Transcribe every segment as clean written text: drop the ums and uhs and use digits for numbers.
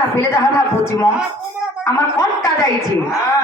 ভাবিলে যাহা ভাবুছি ম আমার কনটা যাইছি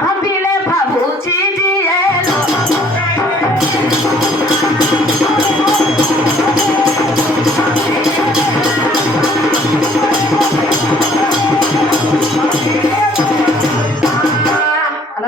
ভাবিলে ভাবুছি জিয়ে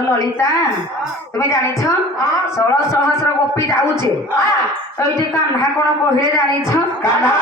ললিতা তুমি জানিছ 16 সহস্র গোপী যাউছে এইটি কাহ্না কোন কহিলে জানিছ কাহ্না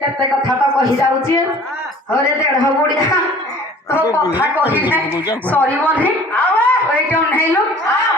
কেতে কথা তো কহি যাଉଛି হরে দেড় বুড়িয়া তো কথা কহিলে সরিবনি এইটা নেইলু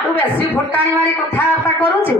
তু বেশি ফুটানি মারি কথাবার্তা করুছু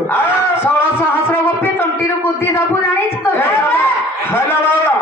16 সহস্র গোপী তন্টিরু কুদি দবু জানিছ তো হ্যালো বাবা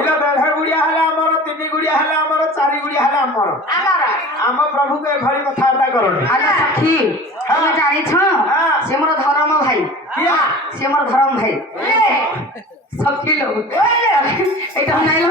ইলা দেড় গুড়িয়া হলে আমার 3 গুড়িয়া হলে আমার 4 গুড়িয়া হলে আমার ଆମ ପ୍ରଭୁକୁ ଏଭଳି କଥାବାର୍ତ୍ତା କରନି ଆଜ୍ଞା ସଖୀ তুমি ଜାଣିଛ ସେ ମୋର ଧରମ ଭାଇ ସେ ମୋର ଧରମ ଭାଇ ସଖୀ ଲୋ ଏଇଟା ନାଇଲ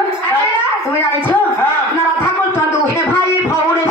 তুমি ଜାଣିଛ ନା ରାଧା କରୁଛନ୍ତି ହେ ଭାଇ ଭଉଣୀ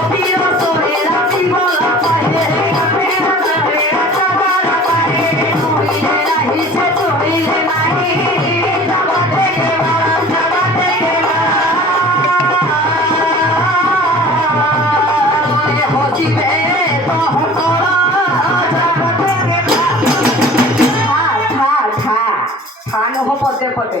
পদে পদে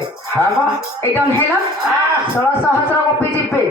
এইটা হেল 16 সহস্র গোপী ଯିବେ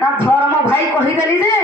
না ধর্ম ভাই কহিদেলি যে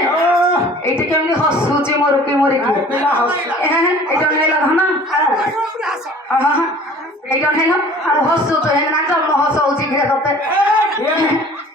এইটা কেমনি হসুছি মরুকি মরিকি এইটা হেল ধন এইটা হেল আর হসুছ না জন্ম হসৌছি ঘিরে তোতে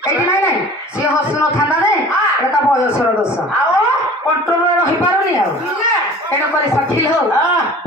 এইটি নাই নাই সে হসু নথান্তা রে এটা তা বয়সর দোষ কন্ট্রোল রহিপারুনি আর তেଣୁ କରି ସଖିଲ ହଉ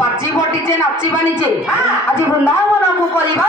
ବାଜିବ ଡିଜେ ନାଚିବା ନିଜେ ଆଜି ବୃନ୍ଦାବନକୁ କରିବା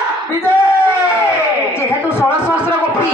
ଯେହେତୁ 16 ସହସ୍ର ଗୋପୀ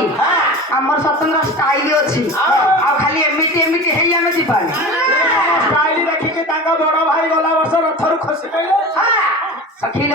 ଆମର ସ୍ୱତନ୍ତ୍ର ଷ୍ଟାଇଲ ଅଛି ଆଉ ଖାଲି ଏମିତି ଏମିତି ହେଇ ଆମେ ଯିବାନି ଷ୍ଟାଇଲ ଦେଖିକି ତାଙ୍କ ବଡ ଭାଇ ଗଲା ବର୍ଷ ରଥରୁ ଖସି ପଇଲେ ସଖିଲ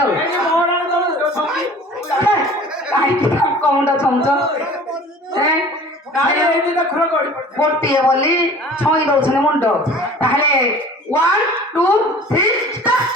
କାହିଁକି ତାଙ୍କ ମୁଣ୍ଡ ଚମଚ ଗୋଟିଏ ବୋଲି ଛଇଁ ଦଉଛନ୍ତି ମୁଣ୍ଡ ତାହେଲେ 1 2 3 ଷ୍ଟାର୍ଟ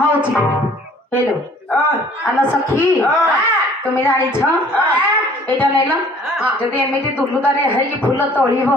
হଉଛି হেলো আলো সখী তুমি জানিছ এইটা নেল যদি এমিতি দুলুদারি ହେଇକି ফুল ତୋଳିବ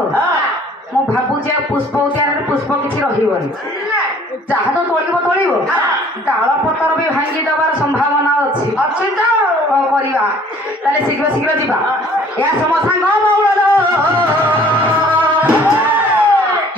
ମୁଁ ଭାବୁଛି ଆଉ ପୁଷ୍ପ ଉଦ୍ୟାନରେ ପୁଷ୍ପ କିଛି ରହିବନି ଯାହା ତ ତୋଳିବ ଡାଳ ପତ୍ର ବି ଭାଙ୍ଗି ଦେବାର ସମ୍ଭାବନା ଅଛି ତ କଣ କରିବା ତାହେଲେ ଶୀଘ୍ର ଶୀଘ୍ର ଯିବା ଏହା ସମ ସାଙ୍ଗ ମଉଳର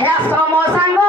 ଏହା ସମ ସାଙ୍ଗ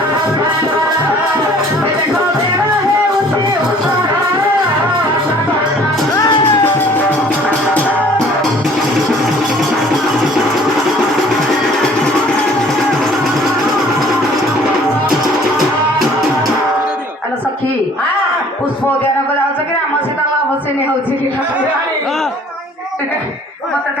ମତେ ତ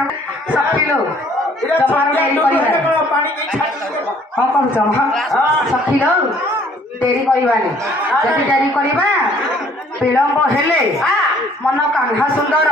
ସଖିଲୁ ଜମାରୁ ଡେରି କରିବାନି ପାଣି କି ଛାଡ଼ି କଣ କହୁଛ ସଖିଲୁ ଡେରି କରିବାନି ଯଦି ଡେରି କରିବା ବିଳମ୍ବ ହେଲେ ମନ କାହ୍ନା ସୁନ୍ଦର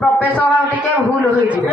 ପ୍ରବେଶ ଆଉ ଟିକେ ଭୁଲ ହୋଇଯିବ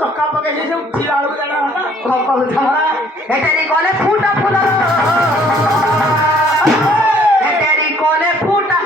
ଚକା ପକେଇ ଯୋଉ ଠିଆ ବେଳକୁ ଜାଣା କଣ କହୁଛ ଡେରି କଲେ ଫୁଟା ଫୁଲ ଡେରି କଲେ ଫୁଟା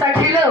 सखिलो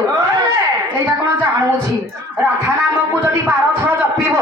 এইটা কোন জানুছি রাধা নামକୁ যদি 12 ଥର ଜପିବ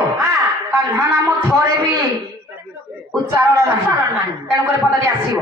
କାହ୍ନା ନାମ ଥରେ ବି ଉଚ୍ଚାରଣ ନାହିଁ ତେଣୁ କରି ପଦଟି ଆସିବ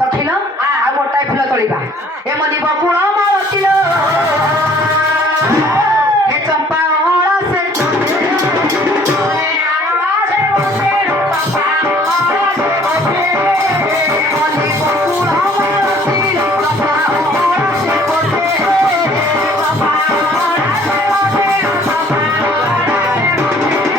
ସଖିଲ ଆଉ ଗୋଟାଏ ଫୁଲ ତୋଳିବା ଏ ମନି ବକୁଳ ମାଳତିଲ ଏ ଚମ୍ପା ଅଳା ସେ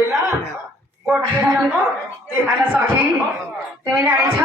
ହେଲା ଗୋଟେ ଜାନ ଆରେ ସଖୀ তুমি ଜାଣିଛ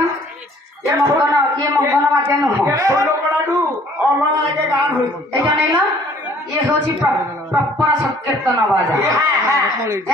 ଇଏ ମଙ୍ଗନ ବାଦ୍ୟ ନୁହଁ ଫୁଲ ପଡାଠୁ ଅଲଗା ଆଗେ ଗାଁ ହୋଇଛି ଏଇଟା ନେଇଲ ଇଏ ହଉଛି ପ୍ରପର ସଂକୀର୍ତ୍ତନ ବାଜା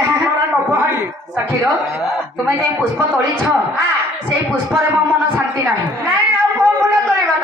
ଆମର ନବହାଇ ସଖୀର ତୁମେ ଯେ ପୁଷ୍ପ ତୋଳିଛ ସେଇ ପୁଷ୍ପରେ ମୋ ମନ ଶାନ୍ତି ନାହିଁ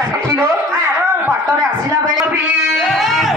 ସଖୀର ବାଟରେ ଆସିଲା ବେଳେ ବି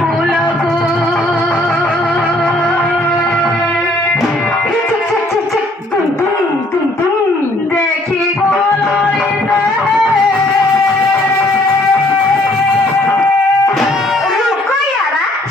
ଫୁଲକୁ ଦେଖି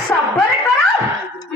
ସବର କର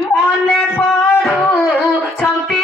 ମନେ ପଡୁଛନ୍ତି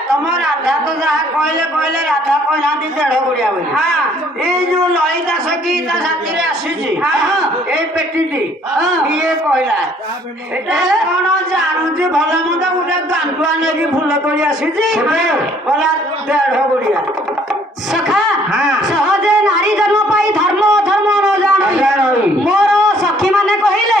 ସହଜେ ନାରୀ ଜନ୍ମ ପାଇ ଧର୍ମ ଅଧର୍ମ ନ ଜାଣି ମୋର ସଖୀ ମାନେ କହିଲେ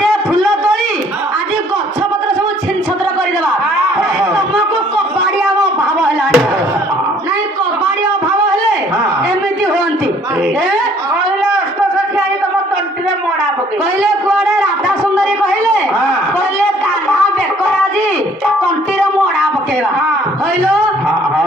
ଯେ ଫୁଲ ତୋଳି ଆଜି ଗଛ ପତ୍ର ସବୁ ଛିନଛତ୍ର କରିଦେବା ତମକୁ କବାଡି ଆମ ଅଭାବ ହେଲାଣି ନାଇଁ କବାଡି ଅଭାବ ହେଲେ ଏମିତି ହୁଅନ୍ତି କହିଲେ କୁଆଡେ ରାଧା ସୁନ୍ଦରୀ କହିଲେ କାହ୍ନା ବେକରେ ଆଜି ତଣ୍ଟିର ମଡା ପକେଇବା କହିଲ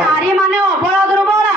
ନାରୀ ମାନେ ଅବଳା ଦୁର୍ବଳା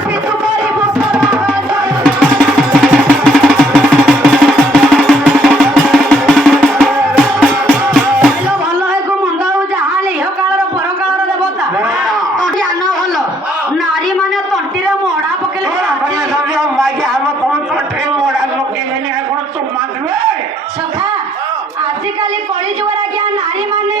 ଆଜିକାଲି କଳି ଯୁଗରେ ଆଜ୍ଞା ନାରୀ ମାନେ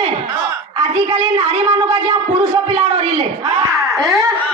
ଆଜିକାଲି ନାରୀ ମାନଙ୍କୁ ଆଜ୍ଞା ପୁରୁଷ ପିଲା ଡରିଲେ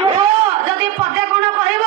ପୁଅ ଯଦି ପଦେ କଣ କହିବ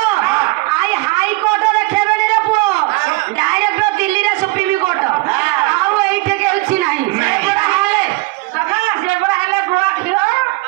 ଆଇ ହାଇକୋର୍ଟ ଦେଖେଇବେନି ରେ ପୁଅ ଡାଇରେକ୍ଟ ଦିଲ୍ଲୀରେ ସୁପ୍ରିମ କୋର୍ଟ ଆଉ ଏଇଠି କିଛି ନାହିଁ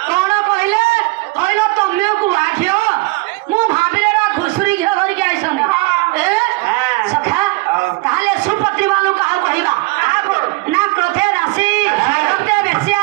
କଣ କହିଲେ କହିଲ ତମେ ଗୁଆ ଝିଅ ମୁଁ ଭାବିଲେ ଘୁଷୁରୀ ଘିଅ ଧରିକି ଆଇସନି ସଖା ତାହେଲେ ସୁପତ୍ରୀ ମାନଙ୍କୁ କାହାକୁ କହିବା ନା କ୍ରୋଧେ ରାଶି ରକ୍ତେ ବେଶ୍ୟା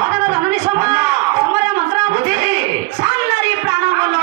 ମଦନ ଧନନୀ ସମରେ ମନ୍ତ୍ର ବୁଦ୍ଧି ସାନ୍ନାରୀ ପ୍ରାଣ ବୋଲ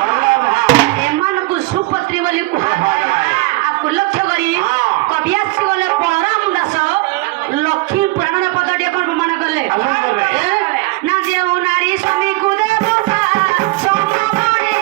ଏମାନଙ୍କୁ ସୁପତ୍ରୀ ବୋଲି କୁହାଯାଏ ଆକୁ ଲକ୍ଷ୍ୟ କରି କବି ଆସିଗଲେ ବଳରାମ ଦାସ ଲକ୍ଷ୍ମୀ ପୁରାଣର ପଦଟିଏ କଣ ପ୍ରମାଣ କଲେ ନା ଯେଉଁ ନାରୀ ସ୍ୱାମୀକୁ ଦେବତା ସମବଳି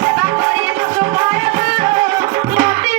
ସେବା କରି ପଶୁ ଭୟ ମତି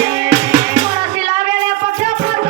ପରସିଲା ବେଳେ ପକ୍ଷପାତ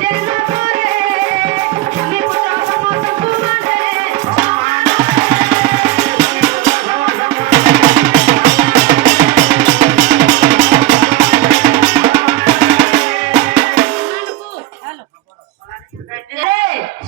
ଯେ ନ କରେ ସ୍ୱାମୀ ପୁତ୍ର ସମସ୍ତଙ୍କୁ ମାନେ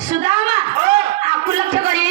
ସୁଦାମା ଆକୁ ଲକ୍ଷ୍ୟ କରି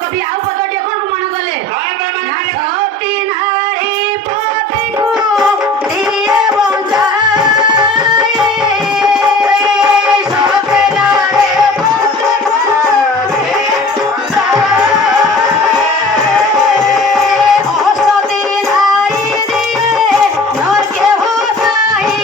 କବି ଆଉ ପଦଟିଏ କଣ ପ୍ରମାଣ କଲେ ନା ସତୀ ନାରୀ ପତିକୁ ଦିଏ ବଞ୍ଚାଇ ସତୀ ନାରୀ ପତିକୁ ଦିଏ ବଞ୍ଚାଇ ସତୀ ନାରୀ ଦିଏ ନରକେ ଭସାଇ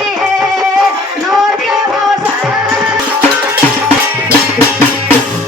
ନରକେ ଭସାଇ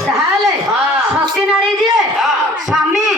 ତାହେଲେ ସତୀ ନାରୀ ଯିଏ ସ୍ୱାମୀ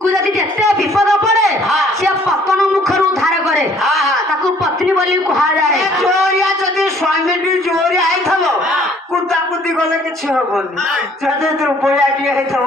କୁ ଯଦି ଯେତେ ବିପଦ ପଡେ ସେ ପତନ ମୁଖରୁ ଉଦ୍ଧାର କରେ ତାକୁ ପତ୍ନୀ ବୋଲି କୁହାଯାଏ ଜୋରିଆ ଯଦି ସ୍ୱାମୀଟି ଜୋରିଆ ହେଇଥିବ କୁଦାକୁଦି ଗଲେ କିଛି ହବନି ଯଦି ଦୁର୍ବଳିଆ ଟିକେ ହେଇଥିବ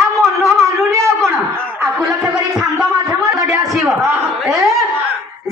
ଆ ମନ ମାନୁନି ଆଉ କଣ ଆକୁ ଲକ୍ଷ୍ୟ କରି ଛାନ୍ଦ ମାଧ୍ୟମରେ ଗଡି ଆସିବ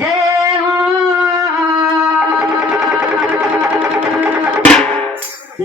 ଯେ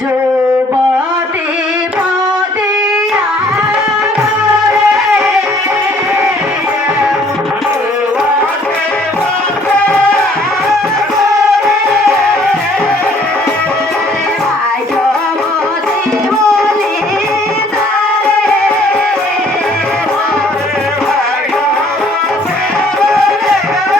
ଯୁବତୀ ପତିଆ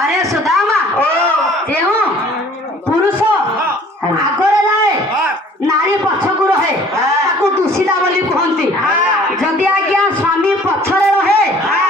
ଆରେ ସୁଦାମା ଯେଉଁ ପୁରୁଷ ଆଗରେ ଯାଏ ନାରୀ ପଛକୁ ରହେ ତାକୁ ଦୂଷିତା ବୋଲି କୁହନ୍ତି ଯଦି ଆଜ୍ଞା ସ୍ୱାମୀ ପଛରେ ରହେ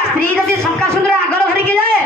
ସ୍ତ୍ରୀ ଯଦି ଶଙ୍କା ସୁନ୍ଦର ଆଗରେ ଧରିକି ଯାଏ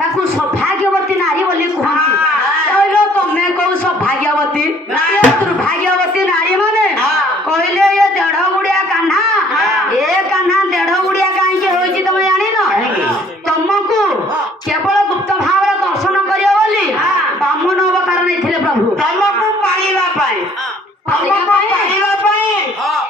ତାକୁ ସୌଭାଗ୍ୟବତୀ ନାରୀ ବୋଲି କୁହନ୍ତି କହିଲ ତମେ କୋଉ ସୌଭାଗ୍ୟବତୀ ଦୁର୍ଭାଗ୍ୟବତୀ ନାରୀ ମାନେ କହିଲେ ଏ ଦେଢ ଗୁଡିଆ କାହ୍ନା ଏ କାହ୍ନା ଦେଢ ଗୁଡିଆ କାହିଁକି ହୋଇଛି ତମେ ଜାଣିନ ତମକୁ କେବଳ ଗୁପ୍ତ ଭାବରେ ଦର୍ଶନ କରିବ ବୋଲି ବାମନ ଅବତାର ନେଇଥିଲେ ପ୍ରଭୁ ତମକୁ ପାଇବା ପାଇଁ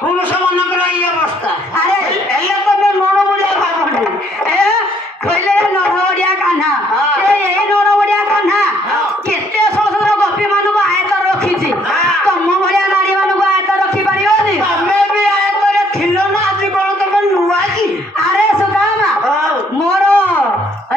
ପୁରୁଷ ମାନଙ୍କର ଏଇ ଅବସ୍ଥା ଆରେ ହେଲେ ତମେ ମନ ଭଳିଆ ଭାବନି କହିଲେ ନଢ ଓଡିଆ କାହ୍ନା ଏଇ ନଢ ଓଡିଆ କାହ୍ନା କେତେ ସଂସାର ଗୋପୀ ମାନଙ୍କୁ ଆୟତ ରଖିଛି ତମ ଭଳିଆ ନାରୀ ମାନଙ୍କୁ ଆୟତ ରଖିପାରିବନି ତମେ ବି ଆୟତରେ ଥିଲ ନା ଆଜି କଣ ତମେ ନୂଆ କି ଆରେ ସୁଦାମା ମୋର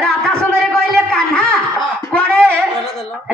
ରାଧା ସୁନ୍ଦରୀ କହିଲେ କାହ୍ନା କୁଆଡେ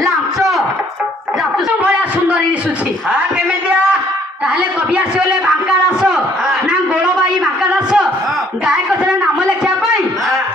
ଲାଞ୍ଚ ଜାତୁ ଭଳିଆ ସୁନ୍ଦରୀ ଦିଶୁଛି କେମିତିଆ ତାହେଲେ କବି ଆସିଗଲେ ବାଙ୍କା ଦାସ ନା ଗୋଳବାଇ ବାଙ୍କା ଦାସ ଗାୟକ ଥିଲେ ନାମ ଲେଖିବା ପାଇଁ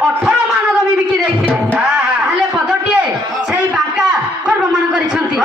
18 ମାନ ଜମି ବିକି ଦେଇଥିଲେ ତାହେଲେ ପଦଟିଏ ସେଇ ବାଙ୍କା କଣ ପ୍ରମାଣ କରିଛନ୍ତି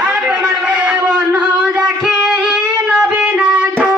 ବନ ଯାଖି ନବୀନାକୁ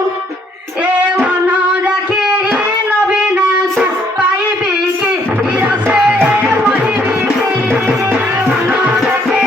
ଏ ବନ ଯାଖି ନବୀନାକୁ ପାଇବି କି ରସେ ମରିବି କି ବନ ଯାଖି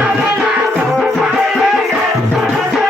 ନବୀନାକୁ ପାଇବି କି ରସେ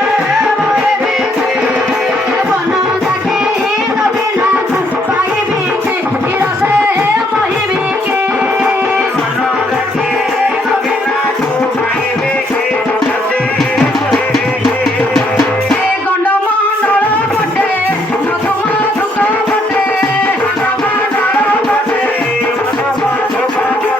ମରିବି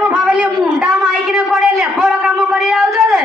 ମୁଁ ଭାବିଲି ମୁଣ୍ଡା ମାଇକିନା କୁଆଡେ ଲେବର କାମ କରି ଯାଉଛନ୍ତି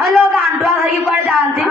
ହେଲେ ଗାଣ୍ଡୁଆ ଧରିକି କୁଆଡେ ଯାଆନ୍ତି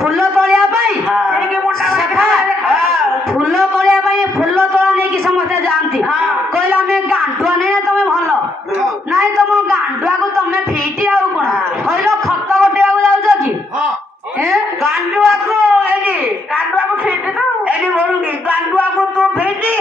ଫୁଲ ତୋଳିବା ପାଇଁ ଫୁଲ ତୋଳିବା ପାଇଁ ଫୁଲ ତୋଳା ନେଇକି ସମସ୍ତେ ଯାଆନ୍ତି କହିଲେ ଆମେ ଗାଣ୍ଡୁଆ ନେଇ ନା ତମେ ଭଲ ନାଇଁ ତମ ଗାଣ୍ଡୁଆକୁ ତମେ ଫିଟି ଆଉ କଣ କହିଲ ଖତ ଗୋଟେଇବାକୁ ଯାଉଛ କି ଗାଣ୍ଡୁଆକୁ ଫିଟି ଏଠି ଭରୁକି ଗାଣ୍ଡୁଆକୁ ତୁ ଫିଟି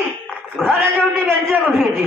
ଘରେ ଯୋଉଠି ବେଞ୍ଚିବାକୁ ଫିଟି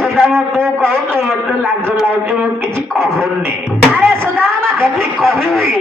ସେଟା ମୁଁ ତୁ କହୁଛୁ ମତେ ଲାଜ ଲାଗୁଛି ମୁଁ କିଛି କହୁନି ଆରେ ସୁଦାମା ଯଦି କହିବି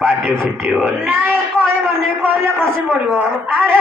ପାଟି ଫିଟିବ ନାଇଁ କହିବନି କହିଲେ ଖସି ପଡିବ ଆରେ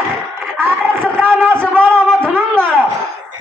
ଆରେ ସୁଦାମା ସୁବଳ ମଧୁମଙ୍ଗଳ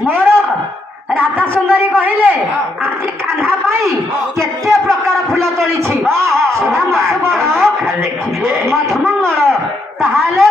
ମୋର ରାଧା ସୁନ୍ଦରୀ କହିଲେ ଆଜି କାହ୍ନା ପାଇଁ କେତେ ପ୍ରକାର ଫୁଲ ତୋଳିଛି ମଧୁମଙ୍ଗଳ ତାହେଲେ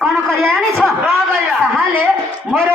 କଣ କରିବା ଜାଣିଛ ତାହେଲେ ମୋର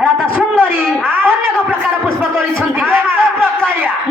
ରାଧା ସୁନ୍ଦରୀ ଅନେକ ପ୍ରକାର ପୁଷ୍ପ ତୋଳିଛନ୍ତି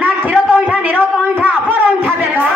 ନା କ୍ଷୀର ତଇଠା ନିର ତଇଠା ଅପର ଅଇଠା ବେକା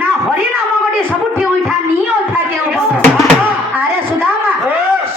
ନା ହରିନାମ ଗୋଟି ସବୁଠି ଅଇଠା ନି ଅଇଠା କେଉଁ ଆରେ ସୁଦାମା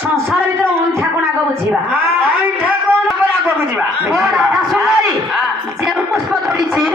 ସଂସାର ଭିତରେ ଅଇଠା କଣ ଆଗ ବୁଝିବା ରାଧା ସୁନ୍ଦରୀ ଯେଉଁ ପୁଷ୍ପ ତୋଳିଛି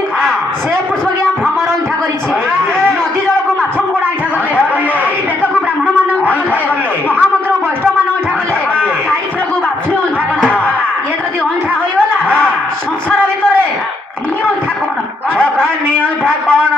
ସେ ପୁଷ୍ପ କି ଭ୍ରମର ଅଇଠା କରିଛି ନଦୀ ଜଳକୁ ମାଛ ଗୋଡା ଅଇଠା କଲେ ବେଦକୁ ବ୍ରାହ୍ମଣ ମାନେ ଅଇଠା କଲେ ମହାମନ୍ତ୍ର ବୈଷ୍ଣବ ମାନେ ଅଇଠା କଲେ ଗାଈ କ୍ଷୀରକୁ ବାଛୁରୀ ଅଇଠା କଲେ ଇଏ ଯଦି ଅଇଠା ହୋଇଗଲା ସଂସାର ଭିତରେ ନିଅଇଠା କଣ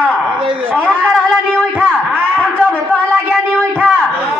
ସଂସ୍କାର ହେଲା ନିଅଇଠା ପଞ୍ଚଭୂତ ହେଲା ଆଜ୍ଞା ନିଅଇଠା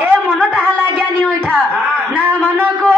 ଏ ମନଟା ହେଲା ଆଜ୍ଞା ନିଅଇଠା ନା ମନକୁ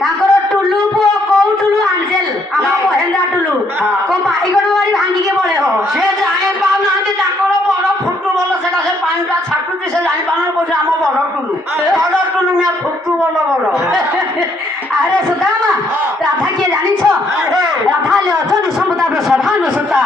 ତାଙ୍କର ଟୁଲୁ ପୁଅ କୋଉ ଟୁଲୁ ଆଞ୍ଜେଲ ଆମ ମହେନ୍ଦ୍ରା ଟୁଲୁ କୋ ବାଇଗଣ ବାରି ଭାଙ୍ଗିକି ବଳେ ହୋ ସେ ଜାଣି ପାଉନାହାନ୍ତି ତାଙ୍କର ବଡ ଫୁଟବଲ ସେଟା ସେ ପାଣିଟା ଛାଟୁଛି ସେ ଜାଣି ପାଉନାହାନ୍ତି କହୁଛି ଆମ ବଡ ଟୁଲୁ ନା ଫୁଟବଲ ବଡ ଆରେ ସୁଦାମା ରାଧା କିଏ ଜାଣିଛ ରାଧା ହେଲେ ଅଛନ୍ତି ସମ୍ପଦାର ସଭାନ ସୁତା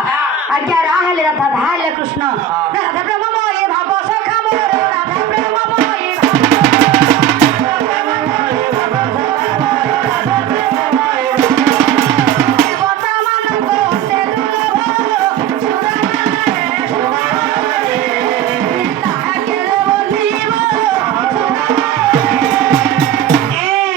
ଆଜ୍ଞା ରା ହେଲେ ରାଧା ଧା ହେଲେ କୃଷ୍ଣ ରାଧା ପ୍ରେମ ଏ ଭାବ ସଖା ମୋର ରାଧା ପ୍ରେମ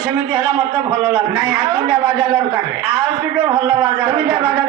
ସେମିତି ହେଲା ମତେ ଭଲ ଲାଗେ ନାଇଁ ଆଉ ତିନିଟା ବାଜା ଦରକାର ଆଉ ଟିକେ ଭଲ ବାଜା ତିନିଟା ବାଜା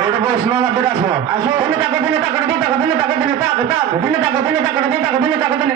ଗୋଟେ ବୈଷ୍ଣବ ମାତ୍ର ଆସ ଆସ ଦିନେ ତାକୁ ଦିନେ ତାକୁ ଦିନେ ତାକୁ ଦିନେ ତାକୁ ଦିନେ ତାକୁ ଦିନେ ତାକୁ ଦିନେ ତାକୁ ଦିନେ ତାକୁ ଦିନେ ତାକୁ ଦିନେ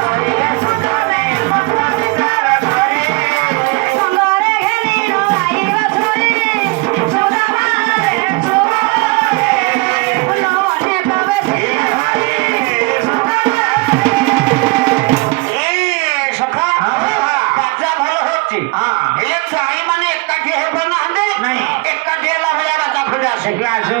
দেখି আসୁ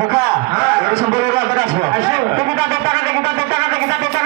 ଦେଖା ଏ ସମ୍ପର୍କରେ ଆଗରେ ଆସିବ ଦେଖିତା ଦେଖିତା ଦେଖିତା ଦେଖିତା ଦେଖିତା ଦେଖିତା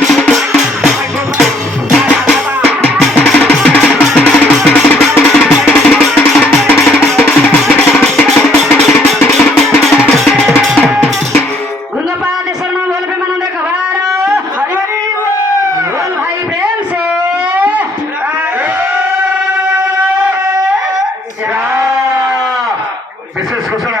विशेष घोषणा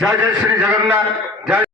जय जय श्री जगन्नाथ जय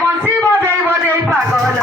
बंसी बजाई बजाई पागल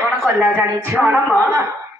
कौन कला जानी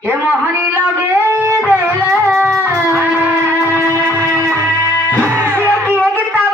हे मोहनी लगे देला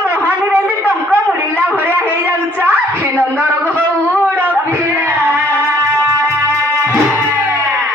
मोहनी रे टंक मुड़िला भरिया हो जाऊचा हे नंदर गौड़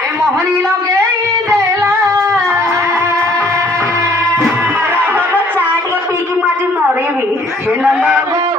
हे मोहनी लगे देला हे नंदर गौड़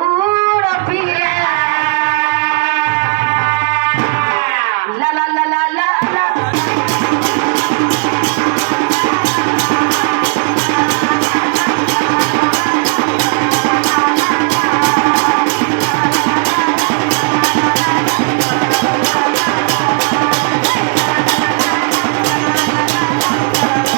ला ला ला ला ला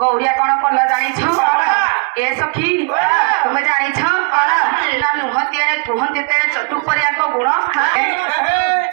गौरिया कौन कला जानी ए सखी तुम जानी ना नुहतिया तुहंती चतुपरिया गुण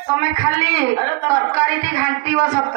तुम्हें खाली तरकारी टी घाटी सत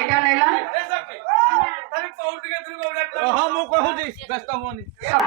एटा नेला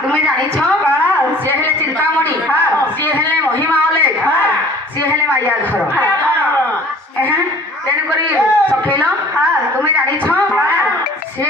तुम्हें जानी सी हेले चिंतामणि सी हेले महिमा अले सी हेले माया घर तेणुक सखील तुम्हें जानी सी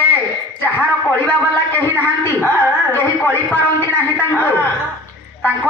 जार कलिबा वाला कहीं नहांती कहीं कली पारती ना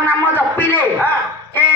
नाम जपिले ए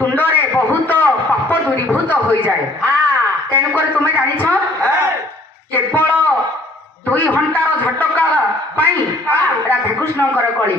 तुंडरे बहुत पाप दूरीभूत हो जाए तेणुक तुम्हें जानी केवल 2 घंटार झटका राधाकृष्ण कली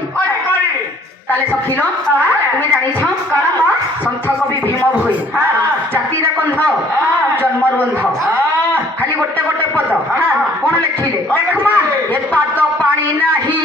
ताले सखील तुम्हें जानी संथ कवि भीम भोई जातिर कंध जन्मर बंध ଖାଲି ଗୋଟେ ଗୋଟେ ପଦ କଣ ଲେଖିଲେ ଦେଖମା। ଏ ପାଦ ପାଣି ନାହିଁ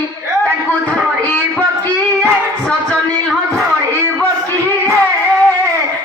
ତାଙ୍କୁ ଧରିବ କିଏ ସଜନୀ ଧରିବ କିଏ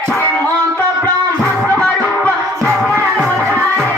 ହେମନ୍ତ ବ୍ରହ୍ମ ସ୍ୱରୂପ ଦେଖାଯାଏ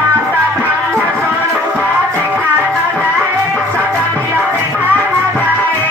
ମାତା ବ୍ରହ୍ମ ସ୍ୱରୂପ ଦେଖାଯାଏ ସଜନୀ ଦେଖାଯାଏ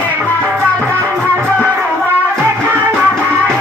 ହେମନ୍ତ ବ୍ରହ୍ମ ସ୍ୱରୂପ ଦେଖାଯାଏ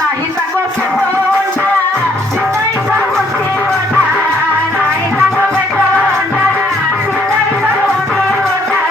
ନାହିଁ ତାଙ୍କ ପେଟଣ୍ଡା ସିତାଇ ସାମତି ଗୋଟା ନାହିଁ ତାଙ୍କ ପେଟଣ୍ଡା ସିତାଇ ସାମତି ଗୋଟା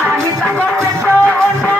ନାହିଁ ତାଙ୍କ ପେଟଣ୍ଡା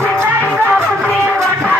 ସିତାଇ ସାମତି ଗୋଟା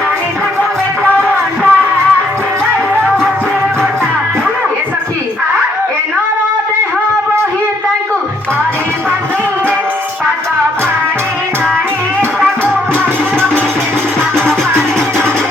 ନାହିଁ ତାଙ୍କ ପେଟଣ୍ଡା ସିତାଇ ସାମତି ଗୋଟା ଏ ସଖୀ ଏ ନର ଦେହ ବହି ତାଙ୍କୁ କରିବା କିଏ ପାଦ ପାଣି ନାହିଁ ତାକୁ ମାରିବ କିଏ ପାଦ ପାଣି ନାହିଁ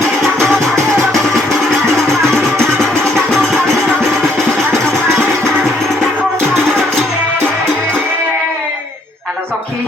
हेलो सखी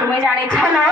तुम्हें जानी छलो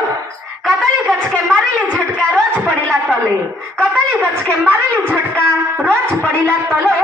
कदली गछ के मारिली झटका रोज पड़िला तले कदली गछ के मारिली झटका रोज पड़िला तले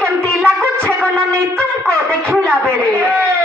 केमती लागु छे गननी तुमको देखिला बेले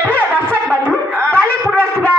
प्रिय दर्शक बंधु बालीपुर रसबा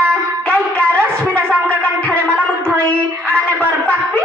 गायिका रश्मिता साउका कंठरे मला मुग्धई माने बर बापी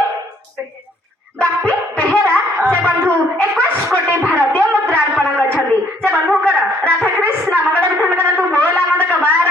बेहेरा से बंधु 21 कोटी भारतीय मुद्रा अर्पण करछली से बंधु कर राधा कृष्ण मंगल विधान करतु बोला मदक बार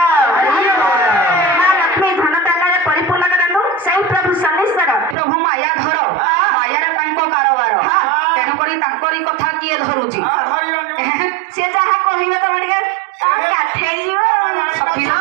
मां लक्ष्मी धन तालारे परिपूर्ण करतु सही प्रभु सनेश्वर प्रभु माया धर माया रे तांको कारोबार तेनु करी तांकरी कथा किए धरुची से जहा कहिबे त बडिके काठेई सखीलो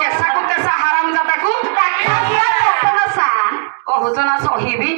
केसा को केसा हराम जाता को काठा किया तपनसा कहूचना सहिबी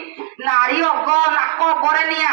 नारी अग नाक करे निया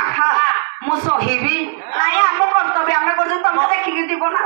मु सहिबी नाई आम कर्तव्य आम कर तुम देखिक जीव ना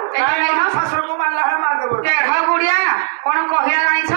देढ़ गुड़िया कौन कहला जानिछ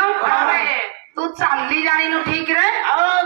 तू चाली जानिनु ठीक रे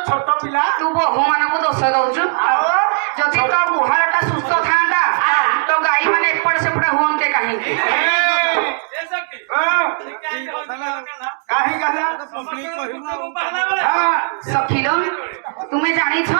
छोट पिला तू बहु मान को दोष दउछु जदि तो गुहालटा सुस्थ थांता तो गाई माने एपट सेपट होंते काहे काहे कहला सखीलो तुम्हें जानिछ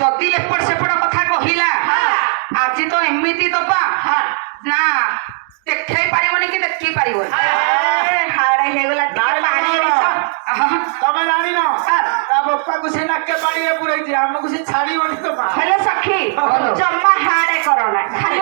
जदि एपट सेपट कथा कहिला आज तो एमिति दबा ना देखै पारिबनी कि देखि पारिबनी हाड़े हेगला पानी तमे जानी न ता बप्पा को से नाके पानी रे पुरै जे हम को से छाड़ी बनी तो बा हेलो सखी जम्मा हाड़े करना खाली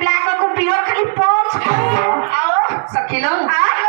ब्लैक को पियो खाली पोंछ आओ सखी लो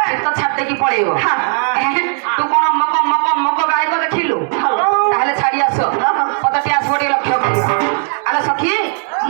से तो छाड़ की पड़ेबो तू कोन मक गाय को देखिलु ताहले छाड़ी आसो पदटी आसबडी लक्ष्य करियो आलो सखी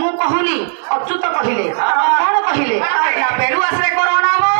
मु कहूनी अच्युत कहिले कोन कहिले ना बेरु आसरे कोरोना मो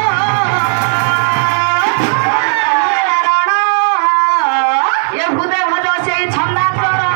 ये भूदे भज से छंदा चरण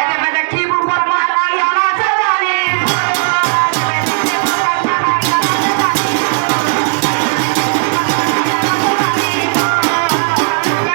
एते में देखी बुपर मालाई अना चलानी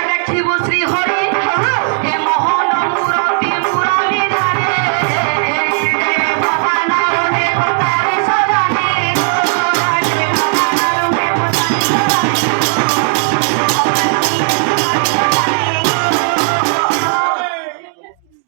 देखी बु श्री हरि हे मोहन मूर्ति मुरली धारे भगवान रे भतारे सदानी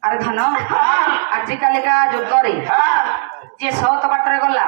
अरे धन आजिकालिका जुगरे जे सत बाटर गला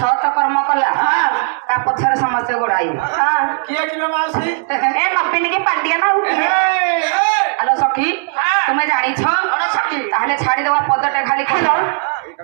सत कर्म कला ता पछरे समस्त गोड़ाई किए किलो मासी ए नपिन के पांडिया ना हेलो सखी तुम्हें जानी छ ताहले छाड़ी देवा पदटे खाली खालो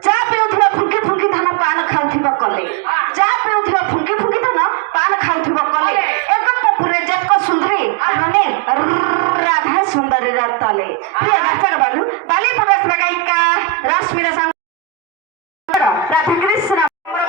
चा पिउथिबा फुंकी धन पान खाउथिबा कले चा पिउथिबा फुंकी धन पान खाउथिबा कले एक पपुरे जतको सुंदरी माने राधा सुंदरी रतले प्रिय दर्शक बंधु बाली प्रवेश गायिका रश्मिता साउका राधा कृष्ण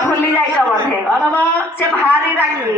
भूली जाई तो बधे अनबा से भारी रागी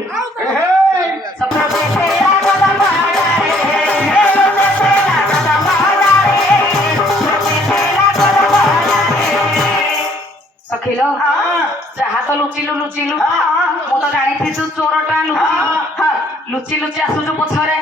हे सपना देखे राधा मारा रे तेरा राधा मारा रे सखीलो जहा तो लुचिलु मु तो जानी थी तू चोरटा लुची आसुचु पछरे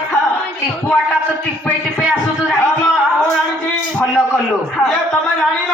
टिपुआटा तो टिपे आसुचु जानी थी भल कलु ये तमे जानी न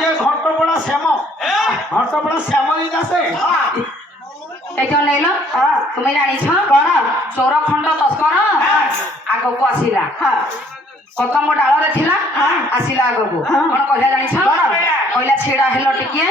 ये घटपड़ा श्याम जी दासे देखो नैलो तुम्हें जानी छ कौन चोर खंड तस्कर आगो को आसिला କଦମ୍ବ ଡାଳରେ ଥିଲା ଆସିଲା ଆଗକୁ କଣ କହିଲା ଜାଣିଛ କହିଲା ଛିଡା ହେଲ ଟିକେ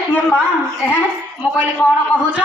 ମୁଁ କହିଲି କଣ କହୁଛ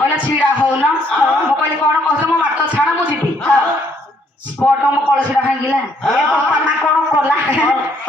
କହିଲା ଛିଡା ହଉନ ମୁଁ କହିଲି କଣ କହୁଛ ମୋ ବାଟ ଛାଡ ମୁଁ ଯିବି ସ୍ପଟ ମୋ କଳସୀଟା ଭାଙ୍ଗିଲା ନା କଣ କଲା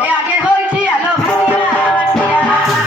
ଏ ଆଗେ ହୋଇଛି ଆଲୋ ଭାଙ୍ଗିଲା ବାଟିଆ,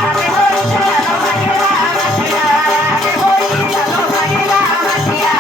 ଆଗେ ହୋଇଛି ଆଲୋ ଭାଙ୍ଗିଲା ବାଟିଆ, ଆଗେ ହୋଇଛି ଆଲୋ ଭାଙ୍ଗିଲା ବାଟିଆ,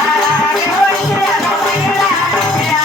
ଆଗେ ହୋଇଛି ଆଲୋ ଭାଙ୍ଗିଲା ବାଟିଆ।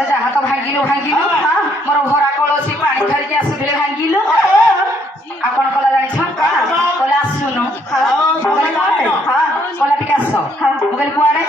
ଏ ଯାହା ତ ଭାଙ୍ଗିଲୁ ମୋର ଭରା କଳସୀ ପାଣି ଧରିକି ଆସୁଥିଲେ ଭାଙ୍ଗିଲୁ ଆଉ କଣ କଲା ଜାଣିଛ କହିଲା ଆସୁନୁ କହିଲା ଟିକେ ଆସ ମୁଁ କହିଲି କୁଆଡେ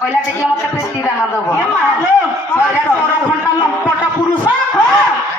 କହିଲା ଟିକେ ମତେ ପ୍ରୀତି ଦାନ ଦବ ଚୋର ଖଣ୍ଡ ଲମ୍ପଟ ପୁରୁଷ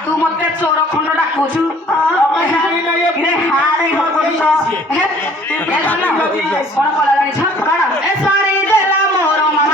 ତୁ ମତେ ଚୋର ଖଣ୍ଡ ଡାକୁଛୁ କଣ କଲା ଜାଣିଛ କଣ ଏ ଶାଢୀ ଦେଲା ମୋର ମାନ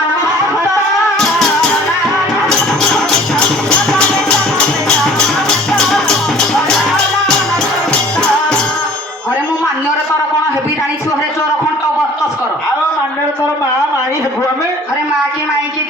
ଘରେ ମୁଁ ମାନ୍ୟରେ ତୋର କଣ ହେବି ଜାଣିଛୁ ଘରେ ଚୋର ଖଣ୍ଡ ତସ୍କର ମାନ୍ୟରେ ତୋର ମା ମାଇ ହେବୁ ଆମେ अरे माँ की माई की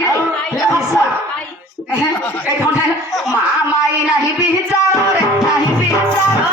माँ माई नहीं बिचारो रे नहीं बिचारो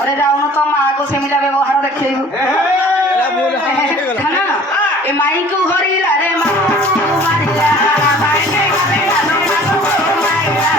अरे जाऊन तो माँ को सेमिला व्यवहार देखे ए माई को हरिला रे माँ को मारिला माई के हरिला लो माँ को मारिला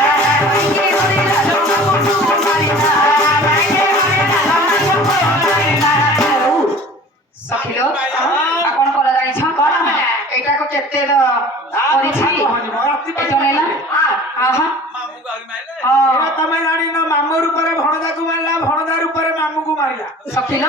माई के हरिला लो माँ को मारिला माई के हरिला लो माँ को मारिला सखिलो आपण कोला जाई छ कोन एटा को केते करी छी ए जनेला आहा ତମେ ଜାଣିନ ମାମୁଁ ରୂପରେ ଭଣଜାକୁ ମାରିଲା ଭଣଜା ରୂପରେ ମାମୁଁକୁ ମାରିଲା ସଖିଲ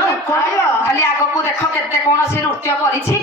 ଖାଲି ଆଗକୁ ଦେଖ କେତେ କଣ ସେ ନୃତ୍ୟ କରିଛି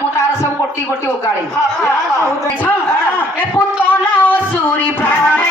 ମୁଁ ତାର ସବୁ ଗୋଟି ଗୋଟି ଓଗାଳି ଏ ପୁତନା ଅସୁରୀ ପ୍ରାଣେ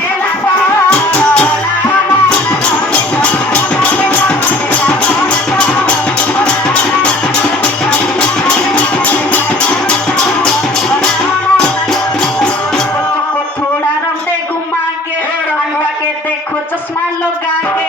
चश्मा लगा के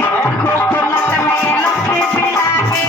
में लखे बिना के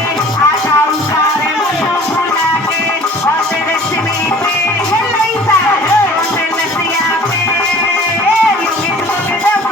आशा उतारे मुझे भुला के और तेरे सिमी पे हेलाई सा तेरे सिया पे युगी मुगे दम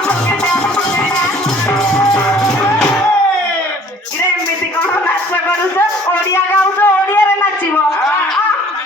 रे मिति कोन नाच करूछ ओडिया गाउछ ओडिया रे नाचिबो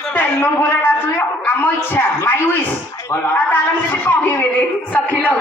तेलुगु रे नाचियो आम इच्छा माय विश ताले मिति कहिबेले सखिलो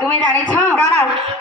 তুমি জানিছ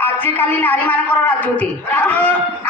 আজকালি নারী মানকর রাজনীতি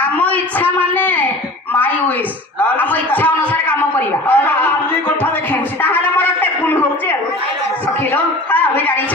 আম ইচ্ছা মানে মাই উইশ আম ইচ্ছা অনুসারে কাম করিবা তাহলে মোর টেবুল হচ্ছে সখিল তুমি জানিছ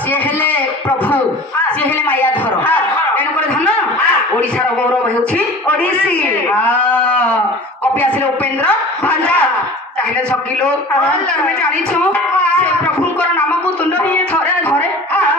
সে হেলে প্রভু সে হেলে মায়াধর তেণু করে ধন ওড়িশার গৌরব ହେଉଛି ওড়িশি কবি আসলে উপেন্দ্র ভঞ্জা তাহলে সকিল তুমি জানিছ সে প্রভুঙ্কর নামକୁ তুণ্ড নিয়ে ধরে ধরে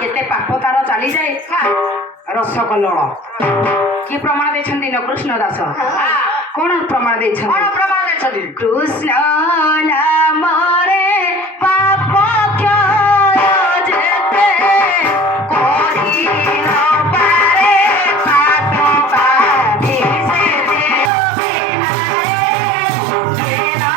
কেতে পাপ তার চালি যায় রসকল্লোল কি প্রমাণ দিয়েছেন নৃকৃষ্ণ দাস কোন প্রমাণ দিয়েছেন কৃষ্ণ নামরে পাপ ক্ষয় যেতে করি ন পারে পাপ বাধি সেতে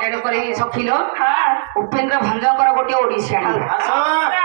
ତେଣୁକରି ସଖିଲ ଉପେନ୍ଦ୍ର ଭଞ୍ଜଙ୍କର ଗୋଟିଏ ଓଡିଶା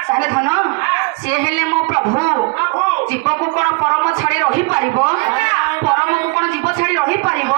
ତାହେଲେ ଧନ ସେ ହେଲେ ମୋ ପ୍ରଭୁ ଜୀବକୁ କଣ ପରମ ଛାଡି ରହିପାରିବ ପରମକୁ କଣ ଜୀବ ଛାଡି ରହିପାରିବ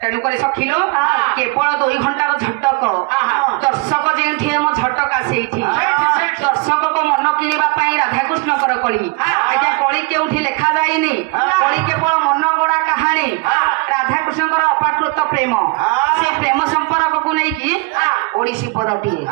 ତେଣୁକରି ସଖିଲ କେବଳ 2 ଘଣ୍ଟାର ଝଟକ ଦର୍ଶକ ଯେଉଁଠି ଆମ ଝଟକା ସେଇଠି ଦର୍ଶକଙ୍କ ମନ କିଣିବା ପାଇଁ ରାଧାକୃଷ୍ଣଙ୍କର କଳି ଆଜ୍ଞା କଳି କେଉଁଠି ଲେଖା ଯାଇନି କଳି କେବଳ ମନ ଗড়ା କାହାଣୀ ପ୍ରେମ ସେ ପ୍ରେମ ସମ୍ପର୍କକୁ ନେଇକି ଓଡିଶୀ ପଦଟିଏ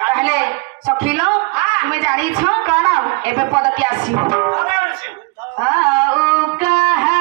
ତାହେଲେ ସଖିଲ ତୁମେ ଜାଣିଛ କଣ ଏବେ ପଦଟି ଆସିବ ଆଉ କାହା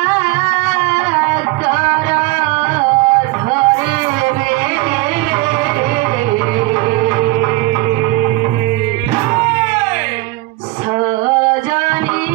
କର ଧରିବେ ସଜନି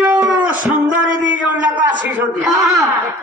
ଗୋ ସୁନ୍ଦରୀ ଦି ଜଣ ଯାକ ଆସିଛନ୍ତି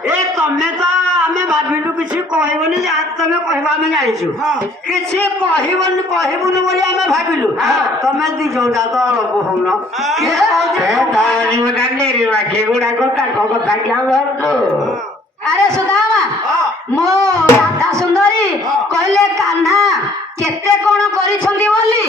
ଏ ତମେ ତ ଆମେ ଭାବିଲୁ କିଛି କହିବନି ଯାହା ତମେ କହିବ ଆମେ ଜାଣିଛୁ କିଛି କହିବୁନି ବୋଲି ଆମେ ଭାବିଲୁ ତମେ ଦି ଜଣ ଯାକ କହୁନ ଗୁଡାକ ତାଙ୍କ କଥା କିଆ ଆରେ ସୁଦାମା ମୋ ରାଧା ସୁନ୍ଦରୀ କହିଲେ କାହ୍ନା କେତେ କଣ କରିଛନ୍ତି ବୋଲି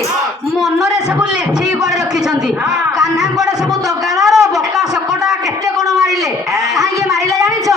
ମନରେ ସବୁ ଲେଖିକି କୁଆଡେ ରଖିଛନ୍ତି କାହ୍ନା କୁଆଡେ ସବୁ ଦଗାଦାର ବକା ସକଟା କେତେ କଣ ମାରିଲେ କାହିଁକି ମାରିଲେ ଜାଣିଛ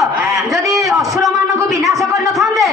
ଯଦି ଅସୁର ମାନଙ୍କୁ ବିନାଶ କରିନଥାନ୍ତେ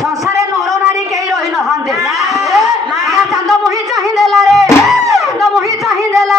ସଂସାରେ ନର ନାରୀ କେହି ରହିନଥାନ୍ତେ ଚାନ୍ଦ ମୋହି ଚାହିଁ ଦେଲା ରେ ଚାନ୍ଦ ମୋହି ଚାହିଁ ଦେଲା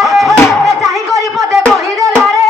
ଚାହିଁ କରି ପଦେ କହିଦେଲା ରେ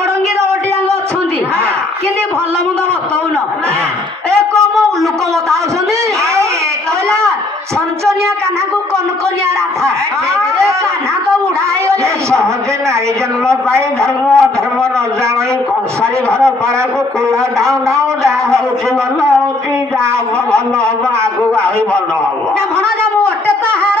ସହଜେ ନାରୀ ଜନ୍ମ ପାଇଁ ଧର୍ମ ଅଧର୍ମ ନ ଜାଣି କଂସାରୀ ଘର ପାରାକୁ କୁଲା ଢାଉ ଢାଉ ଯାହା ହଉଛି ଭଲ ହଉଛି ଯାହା ଭଲ ହବ ଆଗକୁ ଆହୁରି ଭଲ ହବ ଭଣଜା ମୁଁ ଅଟେ ତାହାର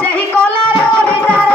ସେହି କଲାର ବିଚାର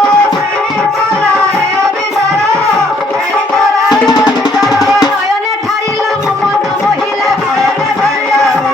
ନୟନେ ଠାରିଲ ମୋ ମନ ମହିଳା ନୟନେ ଠାରିଲ ମୋ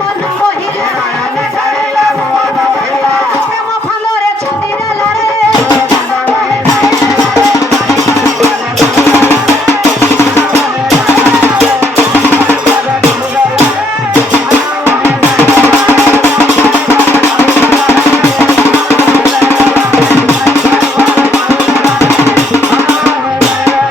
ମନ ମହିଳା ପ୍ରେମ ଫାଲରେ ଛନ୍ଦି ଦେଲା ରେ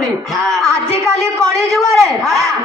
ଆଜିକାଲି କଳି ଯୁଗରେ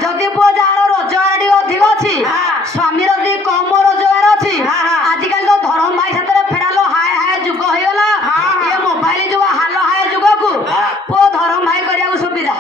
ଯଦି ପୁଅ ଯାହାର ରୋଜଗାର ଟିକେ ଅଧିକ ଅଛି ସ୍ୱାମୀର ଟିକେ କମ ରୋଜଗାର ଅଛି ଆଜିକାଲି ତ ଧରମ ଭାଇ ସାଥିରେ ଫେରାଲ ହାୟ ହାୟ ଯୁଗ ହେଇଗଲା ଏ ମୋବାଇଲ ଯୁଗ ହାଲ ହାୟ ଯୁଗକୁ ପୁଅ ଧରମ ଭାଇ କରିବାକୁ ସୁବିଧା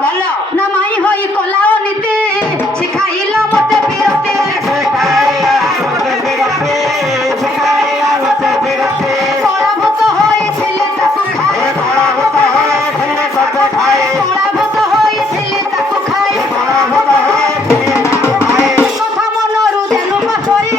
ଭଲ ନା ମାଇ ହୋଇ କଲା ନୀତି ଶିଖାଇଲ ମତେ ବିରତି ପରାଭୂତ ହୋଇଥିଲେ ତାକୁ ଖାଏ ପରାଭୂତ ହୋଇଥିଲେ ତାକୁ ଖାଏ କଥା ମନରୁ ଦେଲୁ ପାଶୋରି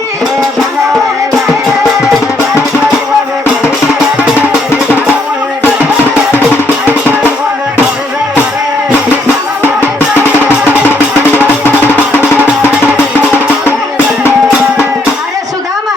ଆରେ ସୁଦାମା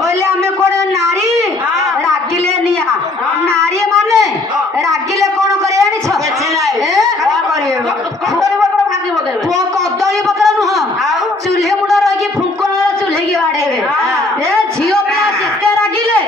କହିଲେ ଆମେ କୋଣ ନାରୀ ରାଗିଲେ ନିଆ ନାରୀ ମାନେ ରାଗିଲେ କଣ କରି ଜାଣିଛ ପୁଅ କଦଳୀ ପତ୍ର ନୁହଁ ଚୁଲ୍ହି ମୁଣ୍ଡ ରହିକି ଫୁଙ୍କଣର ଚୁଲ୍ହିକି ବାଡେଇବେ ଏ ଝିଅ ପିଲା ଯେତେ ରାଗିଲେ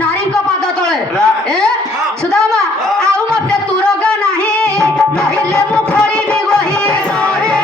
ନାରୀଙ୍କ ପାଦ ତଳେ ଏ ସୁଦାମା ଆଉ ମତେ ତୁରଗ ନାହିଁ ରହିଲେ ମୁଁ ଖଳିବି ଗୋହି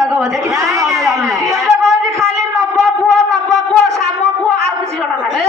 ଦିଅଙ୍କ ବୋଧେ କିଛି ଜାଣିନ ଏବେ କହୁଛି ଖାଲି ନବ ପୁଅ ଶାମ ପୁଅ ଆଉ କିଛି ଜଣା ନାହିଁ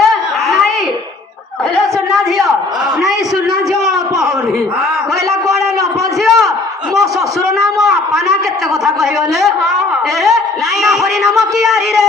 ନାଇଁ ହେଲେ ସୁନା ଝିଅ ନାଇଁ ସୁନା ଝିଅ ଅଳ୍ପ ହଉନି କହିଲା କୁଆଡେ ନବ ଝିଅ ମୋ ଶ୍ୱଶୁର ନା ମୋ ବାପା ନା କେତେ କଥା କହିଗଲେ ନା ହରିନାମ କିଆରିରେ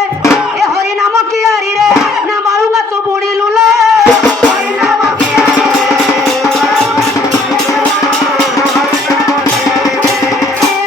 ଏ ହରିନାମ କିଆରିରେ ନା ବାଳୁଙ୍ଗା ତୁ ବୁଣିଲୁ ଲୋ ହରିନାମ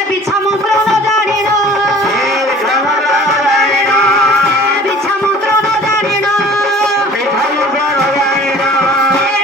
ବିଛା ମନ୍ତ୍ର ନ ଜାଣିନ ବିଛା ମନ୍ତ୍ର ନ ଜାଣିନ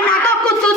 ନାଗକୁ ତୁ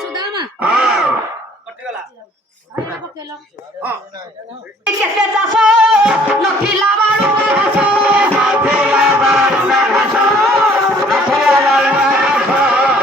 ସୁଦାମା କେତେ ଚାଷ ନଥିଲା ବାଳୁଙ୍ଗା ଘାସ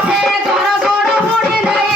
ସେ ଘର ଗୋଡ଼ ବୁଣି ନେଇ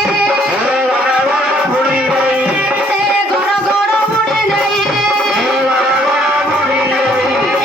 ସେ ଘର ଗୋଡ଼ ବୁଣି ନେଇ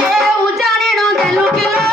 ଏ ଉଜାଣିଣ ଦେଲୁ କିଲୋ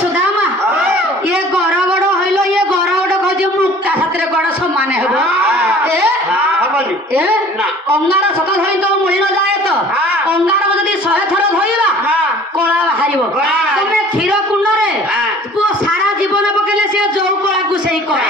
ସୁଦାମା ଇଏ ଗରଗଡ ହଇଲ ଇଏ ଗରଗଡ କହୁଛି ମୁକ୍ତା ସାଥିରେ ଗଡ ସମାନ ହେବ ଏ ଅଙ୍ଗାର ସତ ଧରି ତ ମୁଳି ନ ଯାଏ ତ ଅଙ୍ଗାର ଯଦି 100 ଥର ଧରିବା କଳା ବାହାରିବ ତମେ କ୍ଷୀର କୁଣ୍ଡରେ ପୁଅ ସାରା ଜୀବନ ପକେଇଲେ ସିଏ ଯୋଉ କଳାକୁ ସେଇ କଳା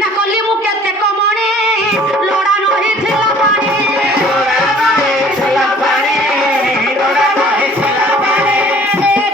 ନା କଲି ମୁଁ କେତେ କମଣି ଲୋଡା ନହିଥିଲା ପାଣି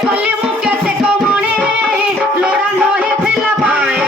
କଲି ମୁଁ କେତେ କମଣି ଲୋଡା ନହିଥିଲା ପାଣି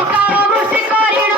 ଅକାଳ ବୃଷ୍ଟି କରିଣ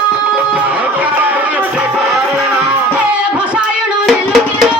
ଅକାଳ ବୃଷ୍ଟି କରିଣ ଭସାଇଣ ନେଲୁ କିଲୋ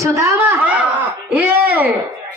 ସୁଦାମା ଏ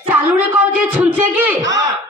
ଚାଲୁଣି କହୁଛି ଛୁଞ୍ଚେ କି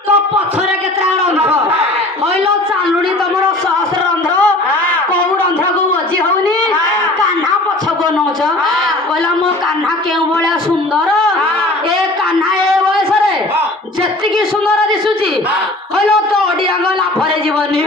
ତ ପଛରେ କେତେ ରନ୍ଧ୍ର କହିଲ ଚାଲୁଣି ତମର ସହସ୍ର ରନ୍ଧ୍ର କୋଉ ରନ୍ଧ୍ରକୁ ବଜି ହଉନି କାହ୍ନା ପଛକୁ ନଉଛ କହିଲା ମୋ କାହ୍ନା କେଉଁ ଭଳିଆ ସୁନ୍ଦର ଏ କାହ୍ନା ଏ ବୟସରେ ଯେତିକି ସୁନ୍ଦର ଦିଶୁଛି କହିଲ ତ ଅଡିଆଙ୍କ ଲାଭରେ ଯିବନି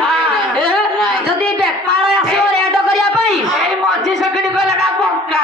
ଯଦି ବେପାର ଆସିବ ରେଟ କରିବା ପାଇଁ ଏଇ ମଝି ସେକେଣ୍ଡ କହିଲା ବଙ୍କା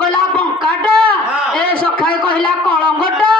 କହିଲା ବଙ୍କାଟା ଏ ସଖାଏ କହିଲା କଳଙ୍ଗଟା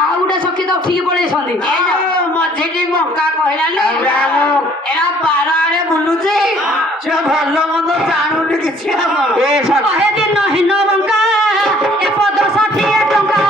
ଆଉ ଗୋଟେ ସଖୀ ତ ଉଠିକି ପଳେଇଛନ୍ତି ମଝିଟି ବଙ୍କା କହିଲାନି ଏରା ବାର ଆଡେ ବୁଲୁଛି ସେ ଭଲ ମନ୍ଦ ଜାଣୁନି କିଛି ଆମର କହେ ଦିନ ହୀନ ବଙ୍କା ଏ ପଦ 60 ଟଙ୍କା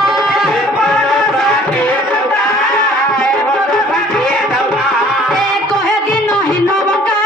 ଏ କହେ ଦିନ ହୀନ ବଙ୍କା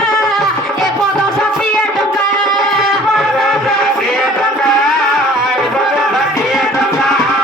ଏ ପଦ 60 ଟଙ୍କା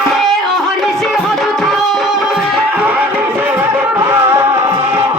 ଏ ଅହନିଶି ହଜୁଥାଉ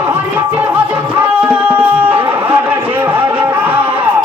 ଅହନିଶି ହଜୁଥାଉ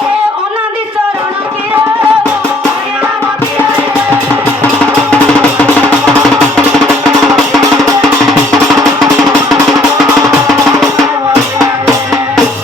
ଏ ଅନାଦି ଚରଣ କିର ହରିନାମ କିରେ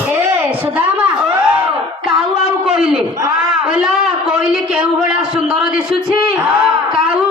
ଏ ସୁଦାମା କାଉ ଆଉ କହିଲି କହିଲା କହିଲି କେଉଁ ଭଳିଆ ସୁନ୍ଦର ଦିଶୁଛି କାଉ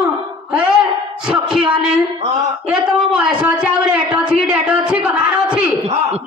ଏ ସଖୀ ମାନେ ଏ ତମ ବୟସ ଅଛି ଆଉ ରେଟ ଅଛି କି ଡେଟ ଅଛି କଥାର ଅଛି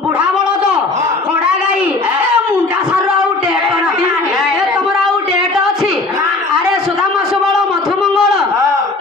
ବୁଢା ବଳଦ କଡା ଗାଈ ଏ ମୁଣ୍ଡା ସାର ଆଉ ଡେଟ ନାହିଁ ଏ ତମର ଆଉ ଡେଟ ଅଛି ଆରେ ସୁଦାମା ସୁବଳ ମଧୁମଙ୍ଗଳ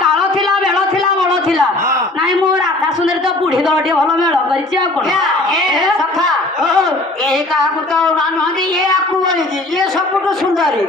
କାଳ ଥିଲା ବେଳ ଥିଲା ବଳ ଥିଲା ନାଇଁ ମୋ ରାଧା ସୁନ୍ଦରୀ ତ ବୁଢୀ ଦଳ ଟିକେ ଭଲ ମେଳ କରିଛି ଆଉ କଣ ସଫା ଏହି କାହାକୁ ତ ନୁହନ୍ତି ଇଏ ଆକୁ ବୋଲିଛି ଇଏ ସବୁଠୁ ସୁନ୍ଦରୀ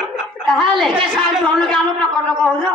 ତାହେଲେ ଏ ସାଇଡ୍ ଭଉଣୀ ଆମ ଟକ ହଉଛ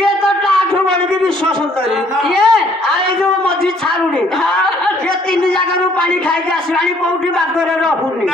ଇଏ ତ ତାଠୁ ବୋଲିକି ବିଶ୍ୱ ସୁନ୍ଦରୀ ଇଏ ଆଉ ଏଇ ଯୋଉ ମଝି ଛାରୁଣି ସିଏ 3 ଜାଗାରୁ ପାଣି ଖାଇକି ଆସିଲାଣି କୋଉଠି ବାଗରେ ରହୁନି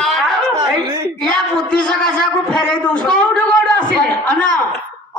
ଇଏ ବୁଦ୍ଧି ସକାଶେ ଆକୁ ଫେରେଇ ଦଉଛ କୋଉଠୁ ଆସିଲେ ନା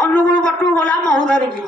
ଅନୁଗୁଳ ପଟୁ ଗଲା ମହୁ ଧରିକି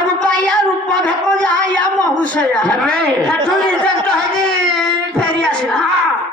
ଏବଂ ପାଇଆ ରୂପ ଭେକ ଯାହା ୟା ମହୁ ସେଇଆ ସେଠୁ ରିଜେକ୍ଟ ହେଇକି ଫେରି ଆସିଲା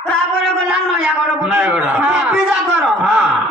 ତାପରେ ଗଲା ନୟାଗଡ଼ ନୟାଗଡ଼। ଟୋପି ଜାଗର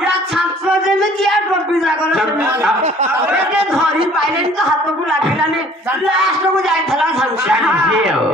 ୟା ଛାତ୍ର ଯେମିତି ୟା ଟୋପି ଜାଗର ଏବେ ଧରି ପାଇଲେନି ତ ହାତକୁ ଲାଗିଲାନି ଲାଷ୍ଟକୁ ଯାଇଥିଲା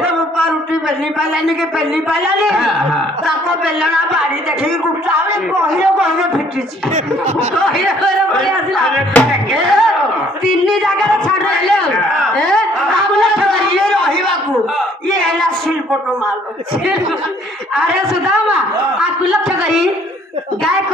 ଏ ବାପା ରୁଟି ବେଲି ପାଇଲାନି କି ବେଲି ପାଇଲାନି ତାକୁ ବେଲଣା ବାଡି ଦେଖିକି ଗୁପ୍ତା ଭଳି କହିଲେ କହିଲେ ଫିଟିଛି କହିଲେ କହିଲେ ପଳେଇ ଆସିଲା ତିନି ଜାଗାରେ ଛାଡ ହେଲେ ଇଏ ରହିବାକୁ ଇଏ ହେଲା ଶିଳ୍ପଟ ମାଲ ଆରେ ସୁଦାମା ଆକୁ ଲକ୍ଷ୍ୟ କରି ଗାୟକ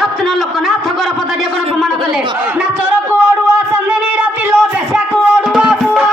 ରତ୍ନ ଲୋକନାଥ ଗରପଦ କଣ ପ୍ରମାଣ କଲେ ନାଚର କୋଡୁଆ ଚନ୍ଦିନୀ ରାତି लो ବେଶା କୋଡୁଆ ପୁଅ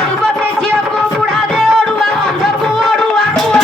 ଯୁବତୀ ଝିଅକୁ ବୁଢା ଦେ ଓଡୁଆ ଅନ୍ଧକୁ ଓଡୁଆ ପୁଅ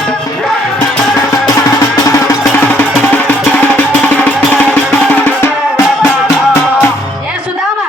ଏ ସୁଦାମା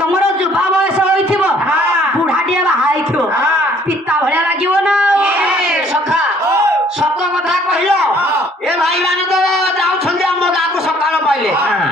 ତମର ଯୁବା ବୟସ ହୋଇଥିବ ବୁଢାଟିଏ ବାହା ହେଇଥିବ ପିତା ଭଳିଆ ଲାଗିବ ନା ସଖା ସତ କଥା କହିଲ ଏ ଭାଇ ମାନେ ତ ଯାଉଛନ୍ତି ଆମ ଗାଁକୁ ସକାଳ ପାଇଲେ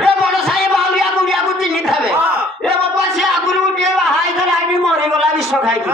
ଏ ବଡ ସାହି ବାଉରିଆ ଗୁଡିଆକୁ ଚିହ୍ନିଥିବେ ଏ ବାପା ସେ ଆଗରୁ ଗୋଟିଏ ବାହା ହେଇଥିଲା ଏଠି ମରିଗଲା ବିଷ ଖାଇକି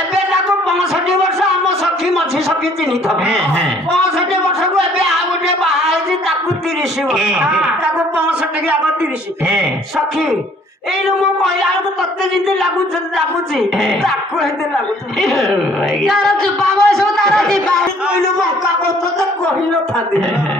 ଏବେ ତାକୁ 65 ବର୍ଷ ଆମ ସଖୀ ମଝି ସଖୀ ଚିହ୍ନିଥିବେ 65 ବର୍ଷକୁ ଏବେ ଆଉ ଗୋଟେ ବାହା ହେଇଛି ତାକୁ 30 ବର୍ଷ ତାକୁ 65 କି ଆଗ 30 ସଖୀ ଏଇନୁ ମୁଁ କହିଲା ବେଳକୁ ତତେ ଯେମିତି ଲାଗୁଛି ତାକୁ ଏମିତି ଲାଗୁଛି ତାର ଯୁବା ବୟସ ତାର ଯିବା କହିଲୁ ବଙ୍କା କଥା ତ କହିନଥାନ୍ତି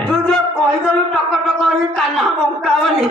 ତୁ ଯୋଉ କହିଦେଲୁ ଟକ ଟକ ହେଇ କାହ୍ନା ବଙ୍କା ବୋଲି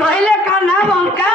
କହିଲେ କାହ୍ନା ବଙ୍କା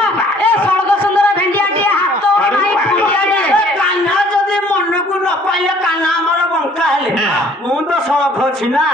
ଏ ସଳକ ସୁନ୍ଦର ଭେଣ୍ଡିଆଟିଏ ହାତ ନାହିଁ ଖୁଣ୍ଡିଆଟିଏ କାହ୍ନା ଯଦି ମନକୁ ନ ପାଇଲେ କାହ୍ନା ଆମର ବଙ୍କା ହେଲେ ମୁଁ ତ ସଳଖ ଅଛି ନା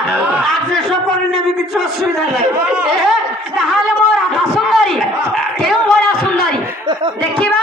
ଆଡଜଷ୍ଟ କରିନେବି କିଛି ଅସୁବିଧା ନାହିଁ ତାହେଲେ ମୋ ରାଧା ସୁନ୍ଦରୀ କେଉଁ ଭଳିଆ ସୁନ୍ଦରୀ ଦେଖିବା